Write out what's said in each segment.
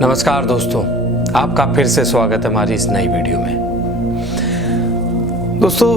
नमस्कार दोस्तों, आपका फिर से स्वागत है हमारी इस नई वीडियो में। दोस्तों,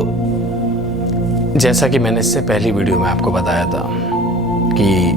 जैसा कि मैंने इससे पहली वीडियो में आपको बताया था कि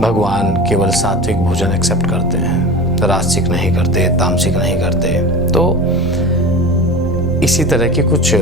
भगवान केवल सात्विक भोजन एक्सेप्ट करते हैं, राजसिक नहीं करते, तामसिक नहीं करते। तो इसी तरह के कुछ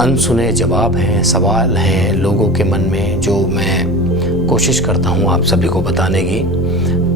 अनसुने जवाब हैं, सवाल हैं लोगों के मन में, जो मैं कोशिश करता हूँ आप सभी को बताने की।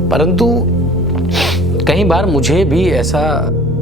परंतु कई बार मुझे भी ऐसा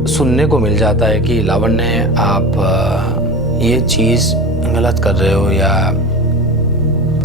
सुनने को मिल जाता है कि लावण्य, आप ये चीज़ गलत कर रहे हो। या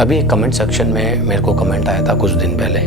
अभी एक कमेंट सेक्शन में मेरे को कमेंट आया था कुछ दिन पहले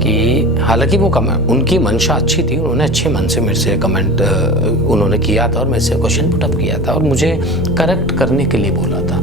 कि हालांकि वो उनकी मंशा अच्छी थी, उन्होंने अच्छे मन से मेरे से कमेंट उन्होंने किया था और मेरे से क्वेश्चन पुटअप किया था और मुझे करेक्ट करने के लिए बोला था।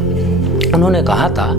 उन्होंने कहा था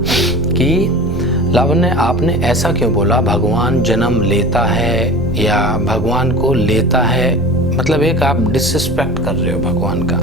कि लावण्य, आपने ऐसा क्यों बोला, भगवान जन्म लेता है या भगवान को लेता है, मतलब एक आप डिसरिस्पेक्ट कर रहे हो भगवान का।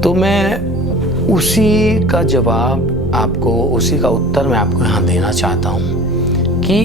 तो मैं उसी का जवाब आपको, उसी का उत्तर मैं आपको यहाँ देना चाहता हूँ कि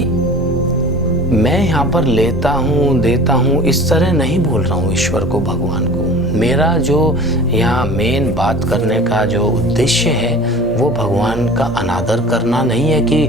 मैं यहाँ पर लेता हूँ, देता हूँ, इस तरह नहीं बोल रहा हूँ ईश्वर को, भगवान को। मेरा जो यहाँ मेन बात करने का जो उद्देश्य है वो भगवान का अनादर करना नहीं है कि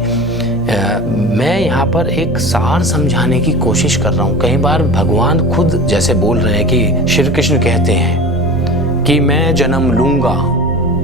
मैं यहाँ पर एक सार समझाने की कोशिश कर रहा हूँ। कई बार भगवान खुद जैसे बोल रहे हैं कि श्री कृष्ण कहते हैं कि मैं जन्म लूँगा,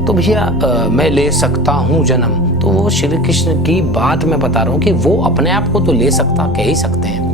तो भैया मैं ले सकता हूँ जन्म। तो वो श्री कृष्ण की बात मैं बता रहा हूँ कि वो अपने आप को तो ले सकता, कह ही सकते हैं।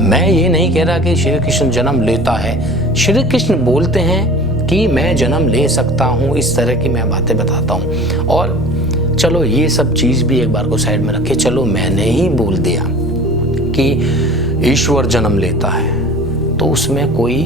मैं ये नहीं कह रहा कि श्री कृष्ण जन्म लेता है। श्री कृष्ण बोलते हैं कि मैं जन्म ले सकता हूँ, इस तरह की मैं बातें बताता हूँ। और चलो ये सब चीज़ भी एक बार को साइड में रखे, चलो मैंने ही बोल दिया कि ईश्वर जन्म लेता है, तो उसमें कोई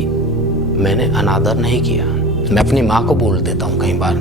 मैंने अनादर नहीं किया। मैं अपनी माँ को बोल देता हूँ कई बार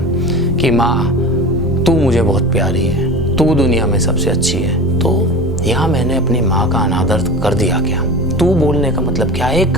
कि माँ तू मुझे बहुत प्यारी है, तू दुनिया में सबसे अच्छी है। तो यहाँ मैंने अपनी माँ का अनादर कर दिया क्या? तू बोलने का मतलब क्या? एक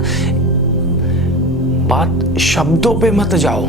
बात, शब्दों पे मत जाओ,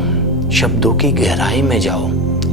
शब्दों की गहराई में जाओ।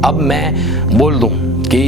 अब मैं बोल दूं कि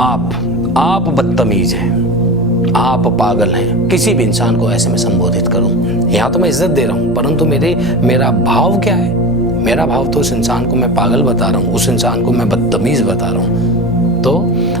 आप बदतमीज हैं, आप पागल हैं, किसी भी इंसान को ऐसे में संबोधित करूं, यहाँ तो मैं इज्जत दे रहा हूं, परंतु मेरा भाव क्या है? मेरा भाव तो उस इंसान को मैं पागल बता रहा हूँ, उस इंसान को मैं बदतमीज बता रहा हूँ। तो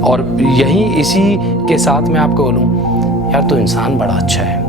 और यही इसी के साथ मैं आपको बोलूँ यार, तो इंसान बड़ा अच्छा है,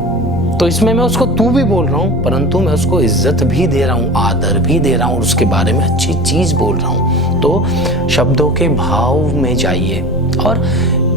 तो इसमें मैं उसको तू भी बोल रहा हूँ, परंतु मैं उसको इज्जत भी दे रहा हूँ, आदर भी दे रहा हूँ, उसके बारे में अच्छी चीज़ बोल रहा हूँ। तो शब्दों के भाव में जाइए। और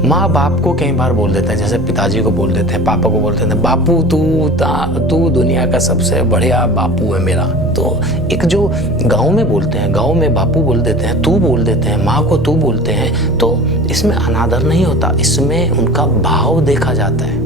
माँ बाप को कई बार बोल देते हैं, जैसे पिताजी को बोल देते हैं, पापा को बोल देते हैं, बापू तू दुनिया का सबसे बढ़िया बापू है मेरा। तो एक जो गाँव में बोलते हैं, गाँव में बापू बोल देते हैं, तू बोल देते हैं, माँ को तू बोलते हैं, तो इसमें अनादर नहीं होता, इसमें उनका भाव देखा जाता है।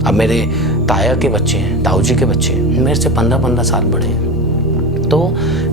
अब मेरे ताया के बच्चे हैं, ताऊ जी के बच्चे मेरे से 15-15 साल बड़े हैं, तो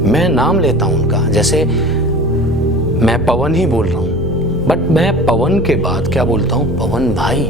मैं नाम लेता हूँ उनका, जैसे मैं पवन ही बोल रहा हूँ, बट मैं पवन के बाद क्या बोलता हूँ? पवन भाई।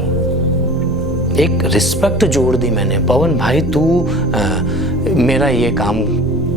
एक रिस्पेक्ट जोड़ दी मैंने, पवन भाई तू मेरा ये काम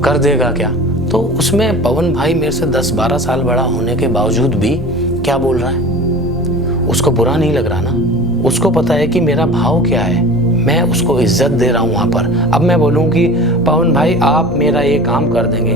कर देगा क्या? तो उसमें पवन भाई मेरे से 10-12 साल बड़ा होने के बावजूद भी क्या बोल रहा है? उसको बुरा नहीं लग रहा ना, उसको पता है कि मेरा भाव क्या है, मैं उसको इज्जत दे रहा हूँ वहाँ पर। अब मैं बोलूँ कि पवन भाई आप मेरा ये काम कर देंगे,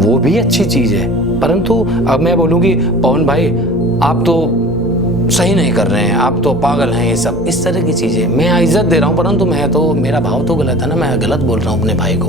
वो भी अच्छी चीज़ है, परंतु अब मैं बोलूँ कि पवन भाई आप तो सही नहीं कर रहे हैं, आप तो पागल हैं, ये सब इस तरह की चीज़ें मैं इज्जत दे रहा हूँ, परंतु मेरा भाव तो गलत है ना, मैं गलत बोल रहा हूँ अपने भाई को।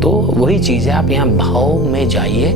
तो वही चीज़ है, आप यहाँ भाव में जाइए,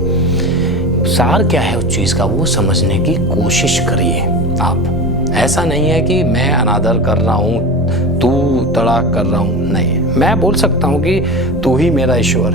सार क्या है उस चीज़ का वो समझने की कोशिश करिए। आप ऐसा नहीं है कि मैं अनादर कर रहा हूँ, तू तड़ाक कर रहा हूँ, नहीं। मैं बोल सकता हूँ कि तू ही मेरा ईश्वर।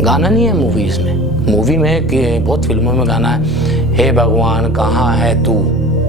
गाना नहीं है मूवीज़ में, मूवी में कि बहुत फिल्मों में गाना है, हे भगवान कहाँ है तू,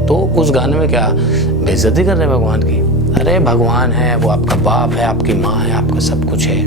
तो उस गाने में क्या बेइज्जती कर रहे हैं भगवान की? अरे भगवान है, वो आपका बाप है, आपकी माँ है, आपका सब कुछ है,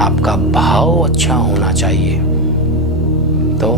आपका भाव अच्छा होना चाहिए। तो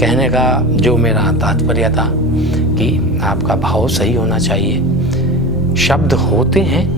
कहने का जो मेरा तात्पर्य था कि आपका भाव सही होना चाहिए। शब्द होते हैं,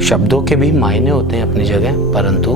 शब्दों के भी मायने होते हैं अपनी जगह, परंतु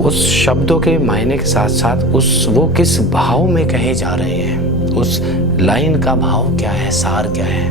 उस शब्दों के मायने के साथ साथ वो किस भाव में कहे जा रहे हैं, उस लाइन का भाव क्या है, सार क्या है,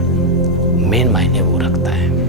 मेन मायने वो रखता है।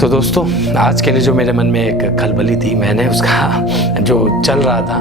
तो दोस्तों, आज के लिए जो मेरे मन में एक खलबली थी, मैंने उसका जो चल रहा था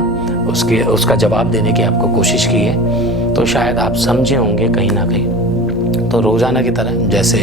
उसका जवाब देने की आपको कोशिश की है। तो शायद आप समझे होंगे कहीं ना कहीं। तो रोज़ाना की तरह जैसे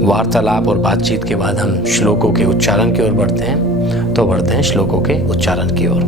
वार्तालाप और बातचीत के बाद हम श्लोकों के उच्चारण की ओर बढ़ते हैं, तो बढ़ते हैं श्लोकों के उच्चारण की ओर।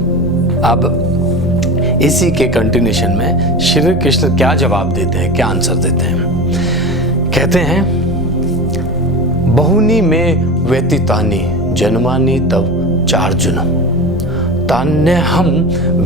अब इसी के कंटिन्यूशन में श्री कृष्ण क्या जवाब देते हैं, क्या आंसर देते हैं। कहते हैं, बहुनी में व्यतीतानि जन्मानि तव चार्जुन तान्यहम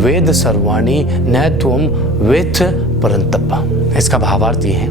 वेद सर्वाणि न त्वं वेत्थ परंतप। इसका भावार्थ ये है,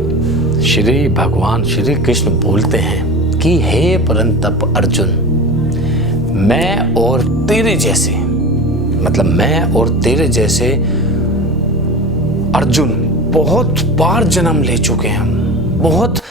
श्री भगवान श्री कृष्ण बोलते हैं कि हे परंतप अर्जुन, मैं और तेरे जैसे, मतलब मैं और तेरे जैसे अर्जुन बहुत बार जन्म ले चुके हैं, बहुत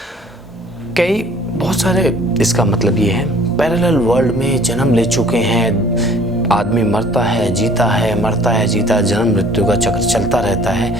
सारे, इसका मतलब ये है पैरेलल वर्ल्ड में जन्म ले चुके हैं। आदमी मरता है, जीता है, मरता है, जीता है, जन्म मृत्यु का चक्र चलता रहता है।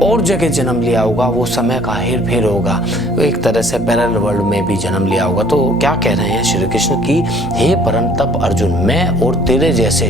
और जगह जन्म लिया होगा, वो समय का हेर फेर होगा, एक तरह से पैरेलल वर्ल्ड में भी जन्म लिया होगा। तो क्या कह रहे हैं श्री कृष्ण की, हे परम तप अर्जुन, मैं और तेरे जैसे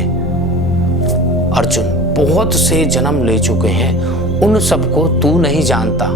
अर्जुन बहुत से जन्म ले चुके हैं, उन सबको तू नहीं जानता,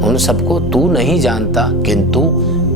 उन सबको तू नहीं जानता, किंतु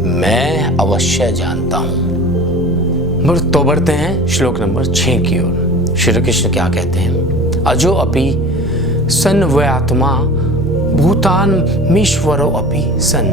मैं अवश्य जानता हूं। तो बढ़ते हैं श्लोक नंबर 6 की ओर। श्री कृष्ण क्या कहते हैं, अजो अपि सन व्यात्मा भूतान मीश्वरो अपि सन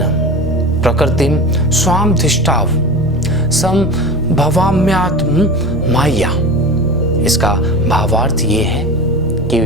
प्रकृतिम स्वाम धिष्ठाव सम भवाम्यात्म माया। इसका भावार्थ ये है कि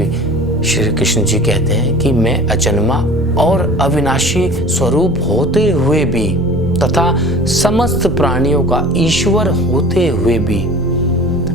श्री कृष्ण जी कहते हैं कि मैं अजन्मा और अविनाशी स्वरूप होते हुए भी तथा समस्त प्राणियों का ईश्वर होते हुए भी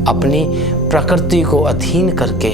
अपनी प्रकृति को अधीन करके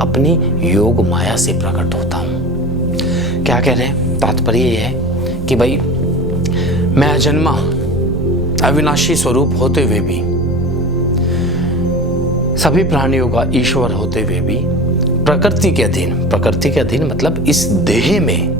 अपनी योग माया से प्रकट होता हूं। क्या कह रहे हैं, तात्पर्य यह है कि भाई मैं अजन्मा अविनाशी स्वरूप होते हुए भी, सभी प्राणियों का ईश्वर होते हुए भी प्रकृति के अधीन मतलब इस देह में,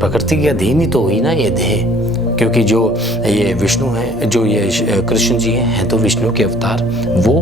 प्रकृति के अधीन ही तो हुई ना ये देह, क्योंकि जो ये विष्णु है, जो ये कृष्ण जी हैं तो विष्णु के अवतार, वो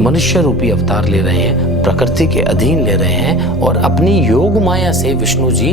मनुष्य रूपी अवतार ले रहे हैं, प्रकृति के अधीन ले रहे हैं और अपनी योग माया से विष्णु जी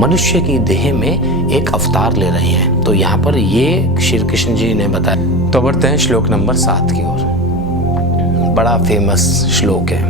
मनुष्य की देह में एक अवतार ले रहे हैं। तो यहाँ पर ये श्री कृष्ण जी ने बताया। तो बढ़ते हैं श्लोक नंबर 7 की ओर। बड़ा फेमस श्लोक है,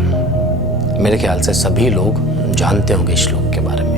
मेरे ख्याल से सभी लोग जानते होंगे इस श्लोक के बारे में।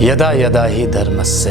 यदा यदा ही धर्मस्य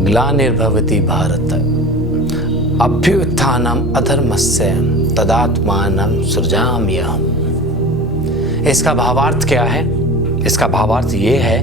ग्लानिर्भवति भारत अभ्युत्थानम अधर्मस्य तदात्मानं सृजाम्यहम्। इसका भावार्थ क्या है? इसका भावार्थ ये है,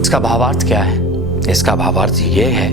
इसका भावार्थ क्या है? इसका भावार्थ ये है,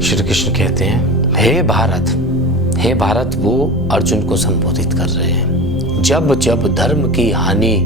श्री कृष्ण कहते हैं, हे भारत, वो अर्जुन को संबोधित कर रहे हैं। जब जब धर्म की हानि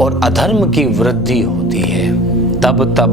और अधर्म की वृद्धि होती है, तब तब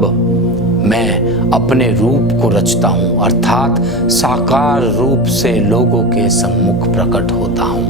मैं अपने रूप को रचता हूं, अर्थात साकार रूप से लोगों के सम्मुख प्रकट होता हूं।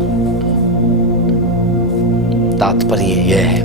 तात्पर्य यह है,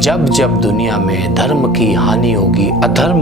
जब जब दुनिया में धर्म की हानि होगी, अधर्म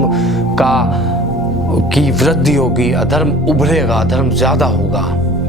की वृद्धि होगी, अधर्म उभरेगा, अधर्म ज्यादा होगा,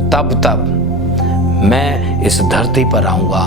तब तब मैं इस धरती पर आऊंगा,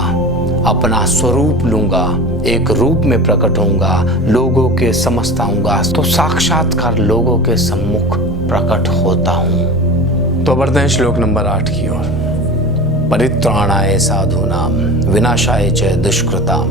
अपना स्वरूप लूंगा, एक रूप में प्रकट होऊंगा, लोगों के समस्त आऊंगा, तो साक्षात्कार लोगों के सम्मुख प्रकट होता हूं। तो बढ़ते हैं श्लोक नंबर 8 की ओर। परित्राणाय साधूनां विनाशाय च दुष्कृतां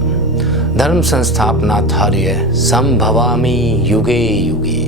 धर्म संस्थापनार्थाय संभवामि युगे युगे।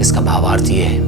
इसका भावार्थ ये है,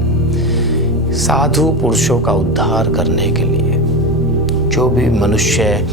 साधु पुरुषों का उद्धार करने के लिए, जो भी मनुष्य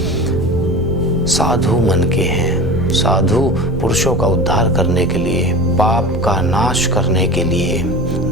साधु मन के हैं, साधु पुरुषों का उद्धार करने के लिए, पाप का नाश करने के लिए,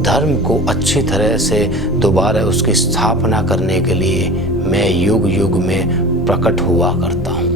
धर्म को अच्छी तरह से दोबारा उसकी स्थापना करने के लिए मैं युग युग में प्रकट हुआ करता हूँ।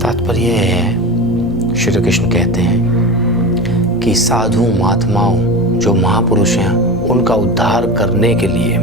तात्पर्य है, श्री कृष्ण कहते हैं कि साधु महात्माओं, जो महापुरुष हैं, उनका उद्धार करने के लिए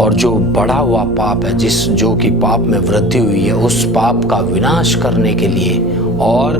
और जो बढ़ा हुआ पाप है, जो कि पाप में वृद्धि हुई है, उस पाप का विनाश करने के लिए और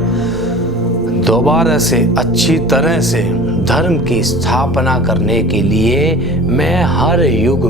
दोबारा से अच्छी तरह से धर्म की स्थापना करने के लिए मैं हर युग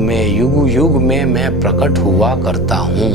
में मैं प्रकट हुआ करता हूँ।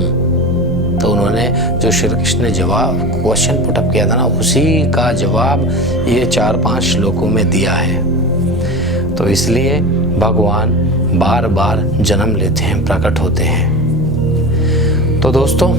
तो उन्होंने जो श्री कृष्ण ने जवाब क्वेश्चन पुटअप किया था ना, उसी का जवाब ये 4-5 श्लोकों में दिया है। तो इसलिए भगवान बार बार जन्म लेते हैं, प्रकट होते हैं। तो दोस्तों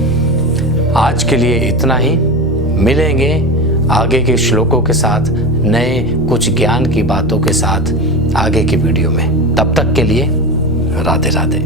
आज के लिए इतना ही, मिलेंगे आगे के श्लोकों के साथ, नए कुछ ज्ञान की बातों के साथ आगे की वीडियो में। तब तक के लिए राधे राधे।